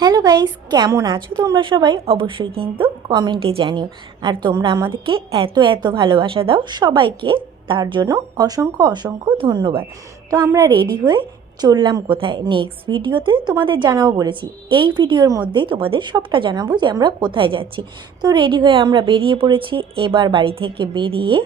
Hello guys, কেমন আছো তোমরা সবাই? অবশ্যই কিন্তু কমেন্টে জানিও। আর তোমরা আমাদেরকে এত এত ভালোবাসা দাও, সবাইকে তার জন্য অসংখ্য অসংখ্য ধন্যবাদ। তো আমরা রেডি হয়ে চললাম কোথায়, নেক্সট ভিডিওতে তোমাদের জানাবো বলেছি। এই ভিডিওর মধ্যেই তোমাদের সবটা জানাবো যে আমরা কোথায় যাচ্ছি। তো রেডি হয়ে আমরা বেরিয়ে পড়েছি। এবার বাড়ি থেকে বেরিয়ে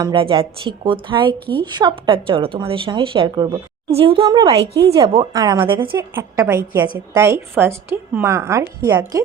আমরা যাচ্ছি কোথায়, কি সবটা চলো তোমাদের সঙ্গে শেয়ার করব। যেহেতু আমরা বাইকেই যাব আর আমাদের কাছে একটা বাইকই আছে, তাই ফার্স্টে মা আর হিয়াকে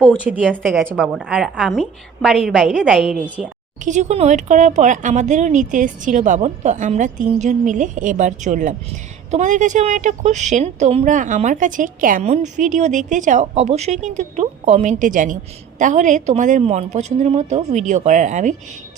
পৌঁছে দিয়ে আসতে গেছে বাবন, আর আমি বাড়ির বাইরে দাঁড়িয়ে রয়েছি। কিছুক্ষণ ওয়েট করার পর আমাদেরও নিতে এসেছিল বাবন, তো আমরা তিনজন মিলে এবার চললাম। তোমাদের কাছে আমার একটা কোশ্চেন, তোমরা আমার কাছে কেমন ভিডিও দেখতে চাও অবশ্যই কিন্তু একটু কমেন্টে জানিও, তাহলে তোমাদের মন পছন্দের মতো ভিডিও করার আমি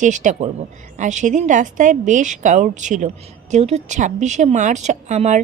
চেষ্টা করব। আর সেদিন রাস্তায় বেশ ক্রাউড ছিল, যেহেতু 26শে মার্চ আমার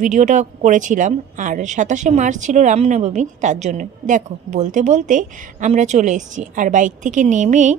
ভিডিওটা করেছিলাম আর 27শে মার্চ ছিল রামনবমী, তার জন্য দেখো বলতে বলতে আমরা চলে এসেছি। আর বাইক থেকে নেমেই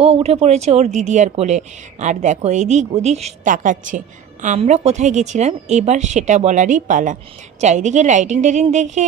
ও উঠে পড়েছে ওর দিদি আর কোলে, আর দেখো এদিক ওদিক তাকাচ্ছে। আমরা কোথায় গেছিলাম এবার সেটা বলারই পালা। চারিদিকে লাইটিং টাইটিং দেখে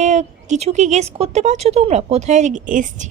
কিছু কি গেস করতে পারছো তোমরা কোথায় এসছি?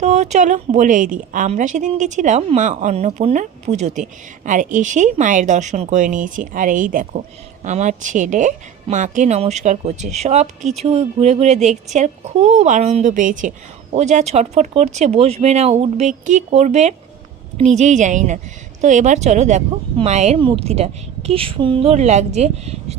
তো চলো বলেই দিই, আমরা সেদিন গেছিলাম মা অন্নপূর্ণার পুজোতে, আর এসেই মায়ের দর্শন করে নিয়েছি। আর এই দেখো আমার ছেলে মাকে নমস্কার করছে, সব কিছু ঘুরে ঘুরে দেখছে আর খুব আনন্দ পেয়েছে। ও যা ছটফট করছে, বসবে না উঠবে কি করবে নিজেই জানি না। তো এবার চলো দেখো মায়ের মূর্তিটা কি সুন্দর লাগছে,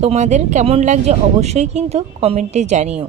তোমাদের কেমন লাগছে অবশ্যই কিন্তু কমেন্টে জানিও।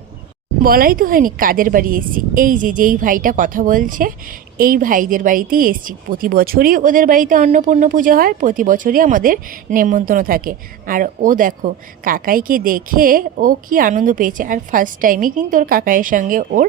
বলাই তো হয়নি কাদের বাড়ি এসেছি, এই যে যেই ভাইটা কথা বলছে এই ভাইদের বাড়িতেই এসেছি। প্রতি বছরই ওদের বাড়িতে অন্নপূর্ণা পুজো হয়, প্রতি বছরই আমাদের নেমন্তন্ন থাকে। আর ও দেখো কাকাইকে দেখে ও কি আনন্দ পেয়েছে, আর ফার্স্ট টাইমই কিন্তু ওর কাকাইয়ের সঙ্গে ওর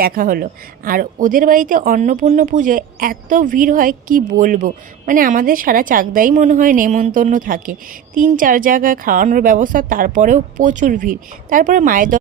দেখা হলো। আর ওদের বাড়িতে অন্নপূর্ণা পুজোয় এত ভিড় হয় কি বলবো, মানে আমাদের সারা চাকদাই মনে হয় নেমন্তন্ন থাকে, 3-4 জায়গায় খাওয়ানোর ব্যবস্থা, তারপরেও প্রচুর ভিড়। তারপরে মায়ের